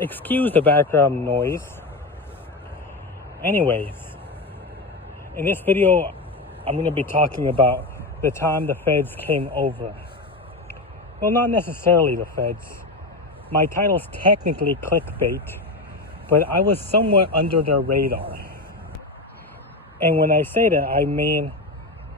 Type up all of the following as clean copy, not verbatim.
Excuse the background noise. Anyways, in this video, I'm going to be talking about the time the feds came over. Well, not necessarily the feds. My title's technically clickbait, but I was somewhat under their radar. And when I say that, I mean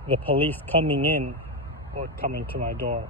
the police coming in or coming to my door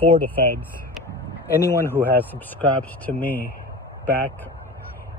for the feds. Anyone who has subscribed to me back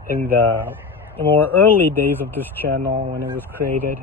in the more early days of this channel when it was created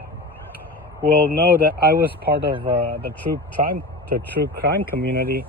will know that I was part of the true crime community,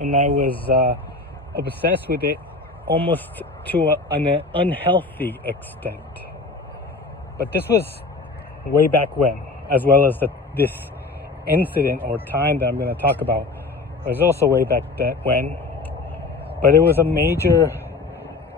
and I was obsessed with it almost to an unhealthy extent. But this was way back when, as well as this incident or time that I'm going to talk about was also way back when. But it was a major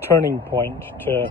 turning point to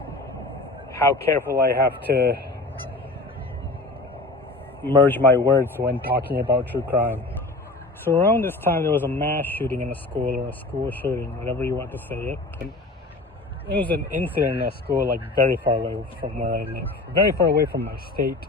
how careful I have to merge my words when talking about true crime. So around this time, there was a mass shooting in a school, or a school shooting, whatever you want to say it. And it was an incident in a school like very far away from where I live, very far away from my state.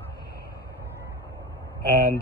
And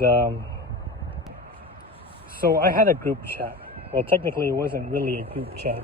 so I had a group chat. Well, technically it wasn't really a group chat.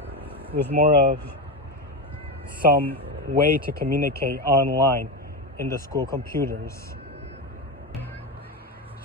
It was more of some way to communicate online in the school computers.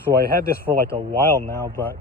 So I had this for like a while now, but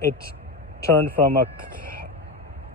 it turned from a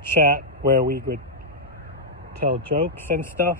chat where we would tell jokes and stuff.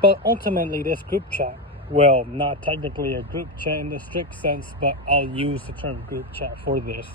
But ultimately this group chat, well, not technically a group chat in the strict sense, but I'll use the term group chat for this.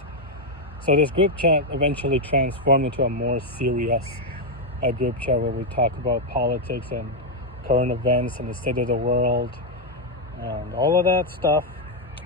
So this group chat eventually transformed into a more serious group chat where we talk about politics and current events and the state of the world and all of that stuff,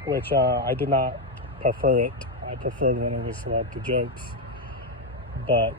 which I did not prefer it. I preferred when it was like the jokes. But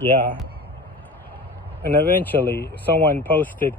yeah. And eventually someone posted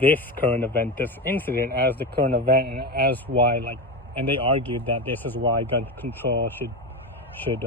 this current event, this incident, as the current event, and as why, and they argued that this is why gun control should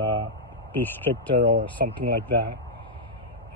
be stricter or something like that.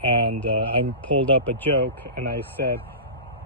And I pulled up a joke and I said,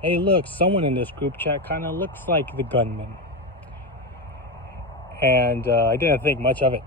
hey, look, someone in this group chat kind of looks like the gunman. And I didn't think much of it.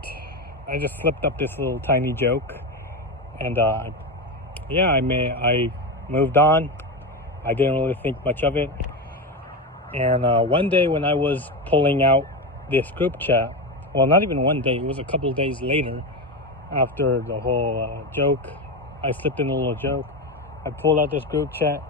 I just slipped up this little tiny joke, and I moved on. I didn't really think much of it. And one day when I was pulling out this group chat, well, not even one day, it was a couple of days later, after the whole joke, I slipped in a little joke. I pulled out this group chat,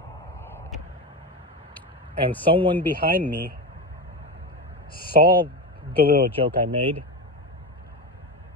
and someone behind me saw the little joke I made.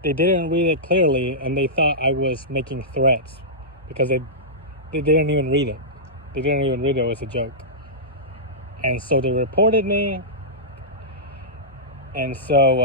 They didn't read it clearly, and they thought I was making threats because they didn't even read it. They didn't even read it was a joke. And so they reported me. And so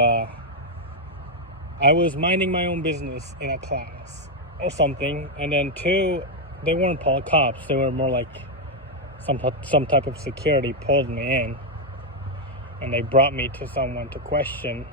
I was minding my own business in a class or something. And then they weren't cops. They were more like some type of security pulled me in. And they brought me to someone to questioning.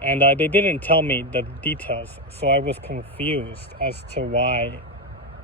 And they didn't tell me the details, so I was confused as to why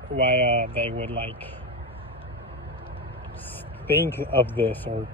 they would think of this, or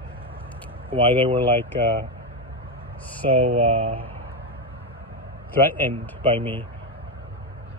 why they were so threatened by me.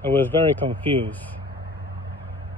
I was very confused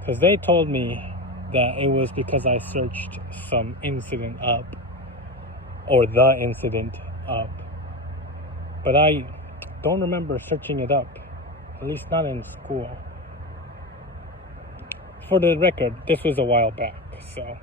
because they told me that it was because I searched some incident up, or the incident up. But I don't remember searching it up, at least not in school. For the record, this was a while back, so.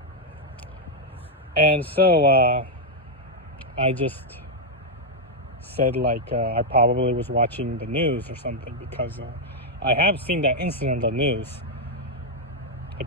And so I just said I probably was watching the news or something, because I have seen that incident on the news.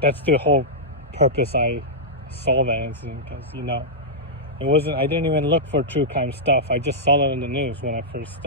That's the whole purpose I saw that incident, because I didn't even look for true crime stuff. I just saw it on the news when I first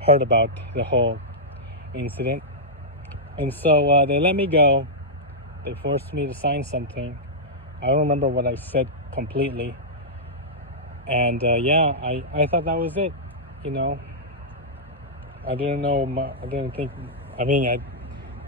heard about the whole incident. And so they let me go. They forced me to sign something. I don't remember what I said completely. And I thought that was it, I didn't know. I didn't think. I mean, I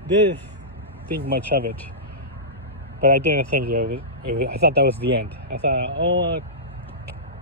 did think much of it, but I didn't think it was. I thought that was the end. I thought, oh,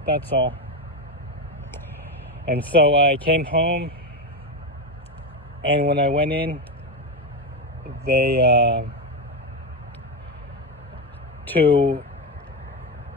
that's all. And so I came home, and when I went in, they two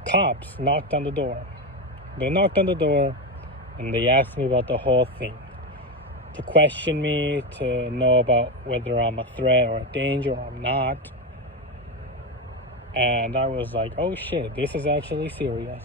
cops knocked on the door. They knocked on the door, and they asked me about the whole thing, to question me, to know about whether I'm a threat or a danger or I'm not. And I was like, oh shit, this is actually serious.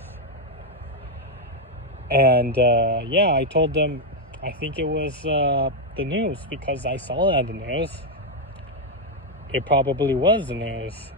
And yeah, I told them I think it was the news, because I saw it on the news. It probably was the news.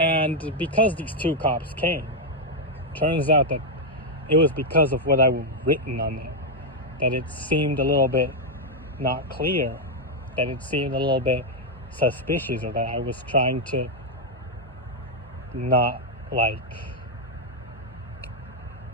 And because these two cops came, turns out that it was because of what I written on it, that it seemed a little bit not clear, that it seemed a little bit suspicious, or that I was trying to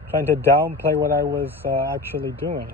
trying to downplay what I was actually doing.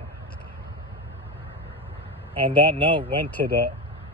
And that note went to the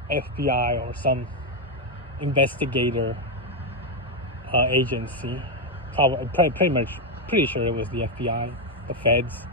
FBI or some investigator agency. Pretty sure it was the FBI, the feds,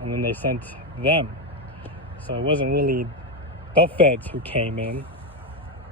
and then they sent them. So it wasn't really the feds who came in.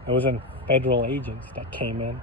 It wasn't federal agents that came in,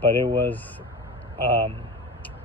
but it was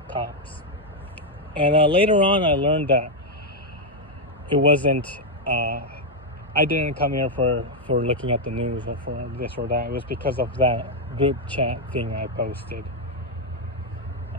cops. And later on, I learned that it wasn't. I didn't come here for looking at the news or for this or that. It was because of that group chat thing I posted.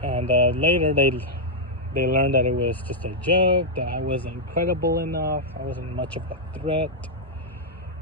And later they learned that it was just a joke, that I wasn't credible enough, I wasn't much of a threat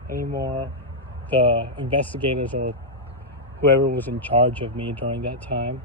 anymore. The investigators or whoever was in charge of me during that time.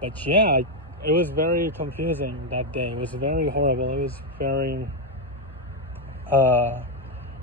But yeah, it was very confusing that day. It was very horrible. It was very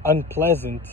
unpleasant.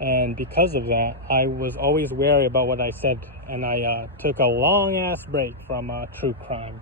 And because of that, I was always wary about what I said. And I took a long-ass break from true crime.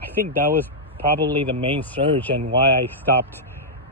I think that was probably the main surge and why I stopped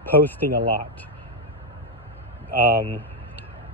posting a lot.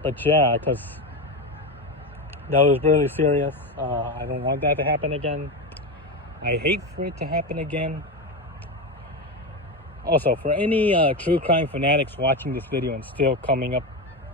But yeah, because that was really serious. I don't want that to happen again. I hate for it to happen again. Also, for any true crime fanatics watching this video and still coming up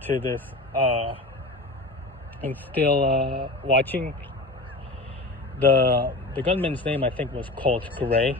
to this and still watching, the gunman's name I think was Colt Gray.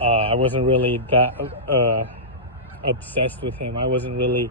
I wasn't really that obsessed with him. I wasn't really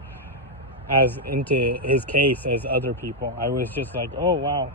as into his case as other people. I was just like, oh wow,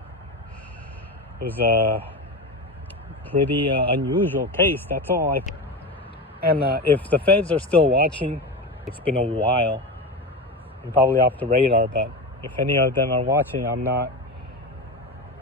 it was a pretty unusual case, that's all. And if the feds are still watching, it's been a while, I'm probably off the radar, but if any of them are watching, I'm not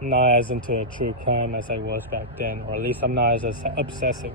as into true crime as I was back then, or at least I'm not as obsessive.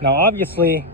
Now obviously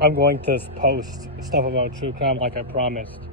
I'm going to post stuff about true crime like I promised,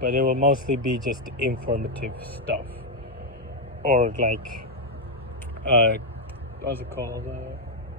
but it will mostly be just informative stuff, or like what's it called,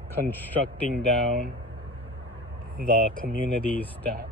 constructing down the communities that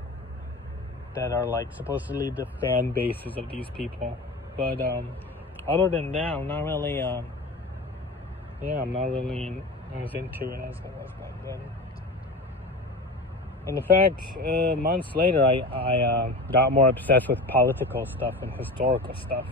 are like supposedly the fan bases of these people. But other than that, I'm not really I'm not really as into it as I was back then. And in fact, months later, I got more obsessed with political stuff and historical stuff.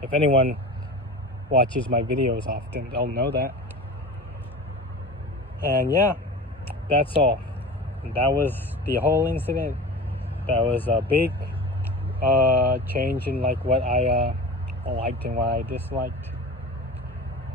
If anyone watches my videos often, they'll know that. And yeah, that's all. That was the whole incident. That was a big change in like what I liked and what I disliked.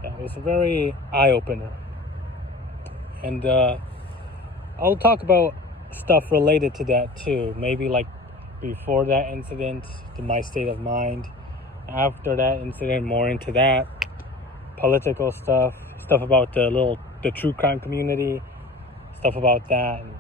Yeah, it was a very eye-opener. And I'll talk about stuff related to that too. Maybe like before that incident, to my state of mind. After that incident, more into that. Political stuff about the true crime community, stuff about that, and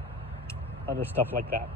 other stuff like that.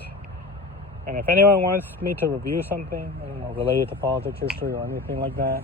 And if anyone wants me to review something, I don't know, related to politics, history, or anything like that,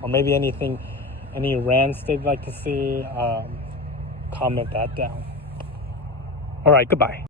or maybe anything Any rants they'd like to see, comment that down. All right, goodbye.